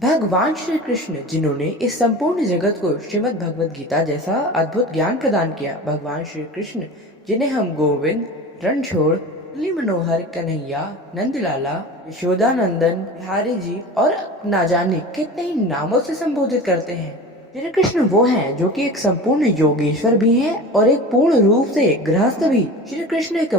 भगवान श्री कृष्ण जिन्होंने इस संपूर्ण जगत को श्रीमद् भगवद गीता जैसा अद्भुत ज्ञान प्रदान किया, भगवान श्री कृष्ण जिन्हें हम गोविंद, रणछोड़, मुरली मनोहर, कन्हैया, नंदलाला, यशोदानंदन, बिहारी जी और ना जाने कितने ही नामों से संबोधित करते हैं। श्री कृष्ण वो हैं जो कि एक संपूर्ण योगेश्वर भी हैं और एक पूर्ण रूप से गृहस्थ भी। श्री कृष्ण एक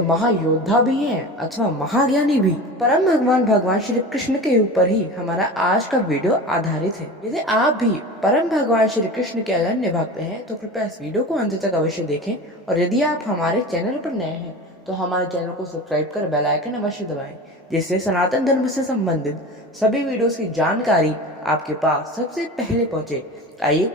महायोद्धा भी हैं अथवा महाज्ञानी भी। परम भगवान श्री कृष्ण के ऊपर ही हमारा आज का वीडियो आधारित है। यदि आप भी परम भगवान श्री कृष्ण के अनन्य भक्त हैं तो कृपया इस वीडियो को अंत तक अवश्य देखें, और यदि आप हमारे चैनल पर नए हैं तो हमारे चैनल को सब्सक्राइब कर बेल आइकन अवश्य दबाएं, जिससे सनातन धर्म से संबंधित सभी वीडियोस की जानकारी आपके पास सबसे पहले पहुंचे। आइए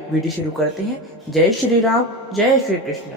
वीडियो शुरू करते हैं। जय श्री राम, जय श्री कृष्ण।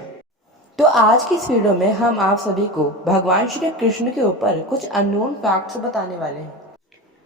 तो आज की इस वीडियो में हम आप सभी को भगवान श्री कृष्ण के ऊपर कुछ अननोन फैक्ट्स बताने वाले हैं।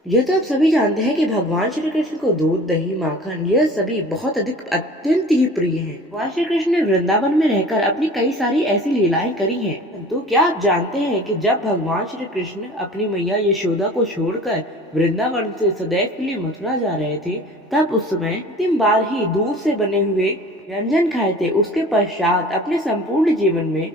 ये तो आप सभी जानते हैं कि भगवान श्री कृष्ण को दूध, दही, माखन यह सभी बहुत अधिक अत्यंत ही प्रिय हैं। भगवान श्री कृष्ण ने वृंदावन में रहकर अपनी कई सारी ऐसी लीलाएं करी हैं। तो क्या आप जानते हैं कि जब भगवान श्री कृष्ण अपनी मैया यशोदा को छोड़कर वृंदावन से सदैव के लिए मथुरा जा रहे थे, तब उस समय अंतिम बार ही दूध से बने हुए व्यंजन खाए थे। उसके पश्चात अपने संपूर्ण जीवन में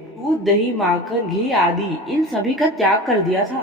दूध, दही, माखन, घी आदि इन सभी का त्याग कर दिया था।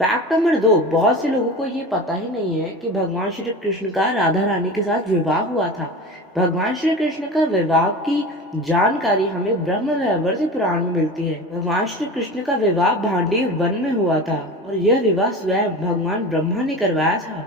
फैक्ट नंबर 2, बहुत से लोगों को ये पता ही नहीं है कि भगवान श्री कृष्ण का राधा रानी के साथ विवाह हुआ था। भगवान श्री कृष्ण का विवाह की जानकारी हमें ब्रह्म वैवर्त पुराण में मिलती है। भगवान श्री कृष्ण का विवाह भांडीव वन में हुआ था और यह विवाह स्वयं भगवान ब्रह्मा ने करवाया था।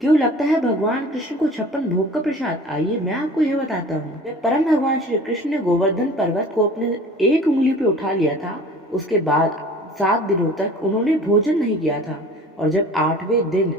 क्यों लगता है भगवान कृष्ण को 56 भोग का प्रसाद? आइए मैं आपको यह बताता हूँ। जब परम भगवान श्री कृष्ण ने गोवर्धन पर्वत को अपने एक उंगली पे उठा लिया था, उसके बाद 7 दिनों तक उन्होंने भोजन नहीं किया था, और जब 8वें दिन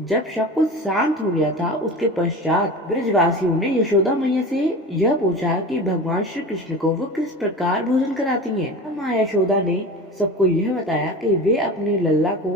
जब सब कुछ शांत हो गया था, उसके पश्चात ब्रजवासियों ने यशोदा मैया से यह पूछा कि भगवान श्री कृष्ण को वो किस प्रकार भोजन कराती हैं। माँ यशोदा ने सबको यह बताया कि वे अपने लल्ला को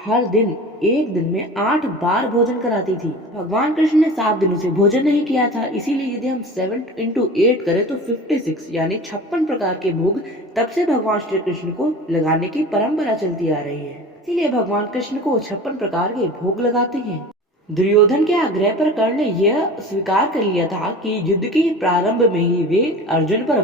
हर दिन एक दिन में 8 बार भोजन कराती थी। भगवान कृष्ण ने 7 दिनों से भोजन नहीं किया था, इसीलिए यदि हम 7 × 8 करें तो 56 यानी 56 प्रकार के भोग तब से भगवान श्री कृष्ण को लगाने की परंपरा चलती आ रही है। इसीलिए भगवान कृष्ण को 56 प्रकार के भोग लगाते हैं। दुर्योधन के आग्रह पर कर्ण ने यह स्वीकार कर लिया था कि युद्ध के प्रारंभ में ही वे अर्जुन पर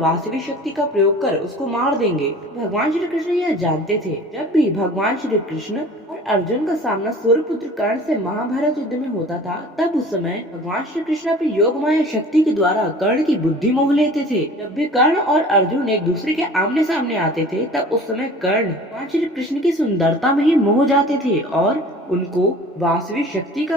वास्तविक शक्ति का प्रयोग कर उसको मार देंगे। भगवान श्री कृष्ण यह जानते थे। जब भी भगवान श्री कृष्ण और अर्जुन का सामना सूर्यपुत्र कर्ण से महाभारत युद्ध में होता था, तब उस समय भगवान श्री कृष्ण अपनी योग माया शक्ति के द्वारा कर्ण की बुद्धि मोह लेते थे। जब भी कर्ण और अर्जुन एक दूसरे के आमने सामने आते थे, तब उस समय कर्ण भगवान श्री कृष्ण की सुंदरता में ही मोह जाते थे और उनको वास्तविक शक्ति का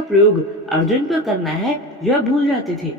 प्रयोग अर्जुन पर करना है यह भूल जाते थे।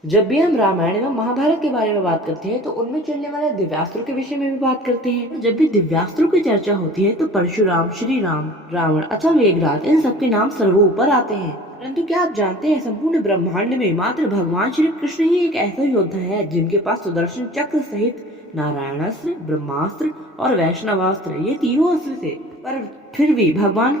जब भी हम रामायण एवं महाभारत के बारे में बात करते हैं तो उनमें चलने वाले दिव्यास्त्रों के विषय में भी बात करते हैं। जब भी दिव्यास्त्रों की चर्चा होती है तो परशुराम, श्री राम, रावण अथवा मेघनाद इन सबके नाम सर्वोपर आते हैं। परंतु क्या आप जानते हैं संपूर्ण ब्रह्मांड में मात्र भगवान श्री कृष्ण ही एक ऐसा योद्धा है जिनके पास सुदर्शन चक्र सहित नारायणास्त्र, ब्रह्मास्त्र और वैष्णवास्त्र ये तीनों अस्त्र थे, पर फिर भी भगवान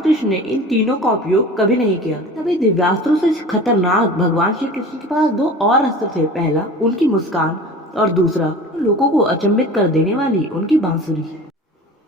कृष्ण ने इन तीनों का उपयोग कभी नहीं किया। तभी दिव्यास्त्रों से खतरनाक भगवान श्री कृष्ण के पास 2 और अस्त्र थे। पहला उनकी मुस्कान और दूसरा लोगों को अचंभित कर देने वाली उनकी बांसुरी।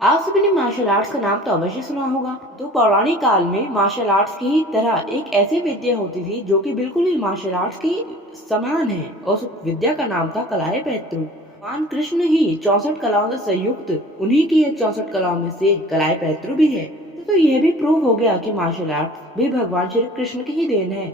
आप सभी ने मार्शल आर्ट्स का नाम तो अवश्य सुना होगा। तो पौराणिक काल में मार्शल आर्ट्स की तरह एक ऐसी विद्या होती थी जो कि बिल्कुल ही मार्शल आर्ट्स की समान है, और उस विद्या का नाम था कलायपैत्रु। भगवान कृष्ण ही 64 कलाओं से संयुक्त उन्हीं की एक 64 कलाओं में से कलायपैत्रु भी है। तो यह भी प्रूव हो गया कि मार्शल आर्ट भी भगवान श्री कृष्ण की ही देन है।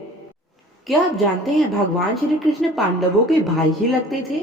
क्या आप जानते हैं भगवान श्री कृष्ण पांडवों के भाई ही लगते थे?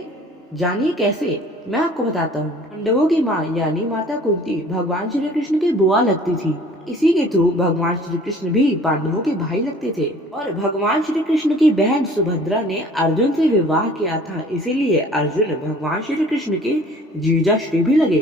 जानिए कैसे, मैं आपको बताता हूँ। पांडवों की माँ यानी माता कुंती भगवान श्री कृष्ण की बुआ लगती थी। इसी के थ्रू भगवान श्री कृष्ण भी पांडवों के भाई लगते थे। और भगवान श्री कृष्ण की बहन सुभद्रा ने अर्जुन से विवाह किया था, इसीलिए अर्जुन भगवान श्री कृष्ण के जीजा श्री भी लगे।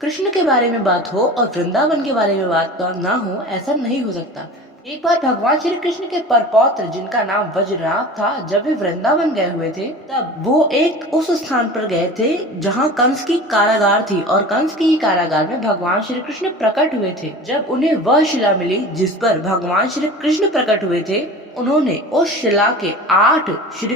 कृष्ण के बारे में बात हो और वृंदावन के बारे में बात ना हो, ऐसा नहीं हो सकता। एक बार भगवान श्री कृष्ण के परपौत्र जिनका नाम वज्रनाभ था, जब वे वृंदावन गए हुए थे तब वो एक उस स्थान पर गए थे जहाँ कंस की कारागार थी, और कंस की कारागार में भगवान श्री कृष्ण प्रकट हुए थे। जब उन्हें वह शिला मिली जिस पर भगवान श्री कृष्ण प्रकट हुए थे, उन्होंने उस शिला के 8 श्री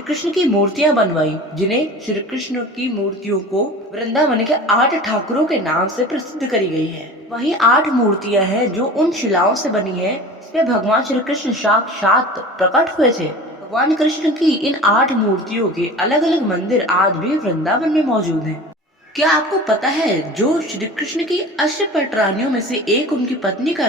कृष्ण की मूर्तियां बनवाई, जिन्हें श्री कृष्ण की मूर्तियों को वृंदावन के 8 ठाकुरों के नाम से प्रसिद्ध करी गई है। वहीं 8 मूर्तियां हैं जो उन शिलाओं से बनी है इसमें भगवान श्री कृष्ण साक्षात प्रकट हुए थे। भगवान कृष्ण की इन 8 मूर्तियों के अलग अलग मंदिर आज भी वृंदावन में मौजूद हैं। क्या आपको पता है जो श्री कृष्ण की अष्टपट रानियों में से एक उनकी पत्नी का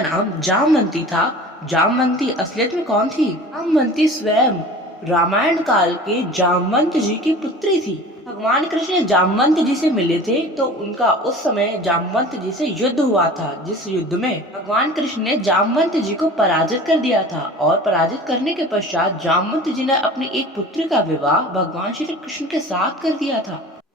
नाम जामवंती था। जामवंती असलियत में कौन थी? जामवंती स्वयं रामायण काल के जामवंत जी की पुत्री थी। भगवान कृष्ण जामवंत जी से मिले थे तो उनका उस समय जामवंत जी से युद्ध हुआ था, जिस युद्ध में भगवान कृष्ण ने जामवंत जी को पराजित कर दिया था और पराजित करने के पश्चात जामवंत जी ने अपनी एक पुत्री का विवाह भगवान श्री कृष्ण के साथ कर दिया था।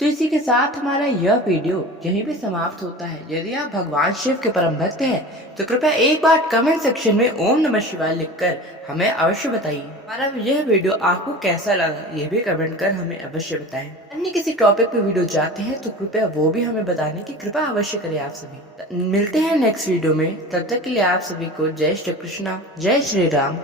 तो इसी के साथ हमारा यह वीडियो यहीं पे समाप्त होता है। यदि आप भगवान शिव के परम भक्त हैं तो कृपया एक बार कमेंट सेक्शन में ओम नमः शिवाय लिखकर हमें अवश्य बताइए। हमारा यह वीडियो आपको कैसा लगा ये भी कमेंट कर हमें अवश्य बताएं। अन्य किसी टॉपिक पे वीडियो चाहते हैं तो कृपया वो भी हमें बताने की कृपा अवश्य करें। आप सभी मिलते हैं नेक्स्ट वीडियो में, तब तक के लिए आप सभी को जय श्री कृष्णा, जय श्री राम,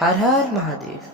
हर हर महादेव।